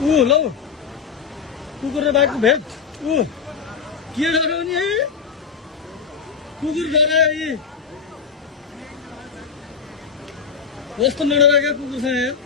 लौ कुकुर र बाघको भेट के डरायो नि है कुकुर डरायो यी कस्तो नडराएका कुकुर छ यार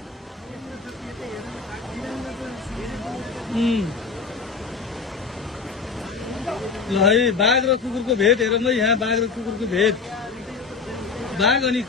ल है बाघ र कुकुरको भेट हेरौँ है यहाँ बाघ र कुकुरको भेट बाघ अनि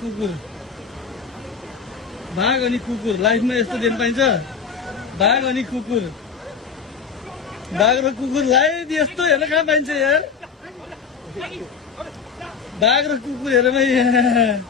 कुकुर लाइफमा यस्तो दिन पाइन्छ बाघ अनि कुकुर बाघ र कुकुर लाइफ यस्तो हेर्न कहाँ पाइन्छ यार बाघ र कुकुर हेरौँ है यहाँ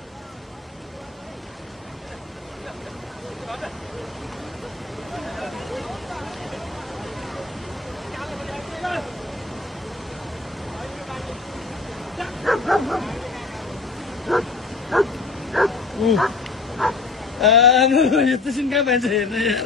यस्तो सिन कहाँ पाइन्छ हेर्नु यार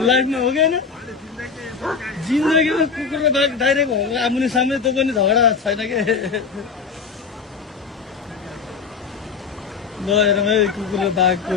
लाइफमा हो क्या जिन्दगीमा कुकुर र बाघ डाइरेक्ट हो आमुने सामने त्यो पनि झगडा छैन के ल हेरौँ है कुकुर र बाघको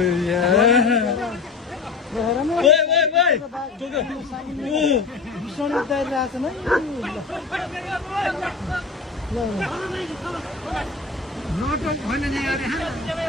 नटक होइन नि यार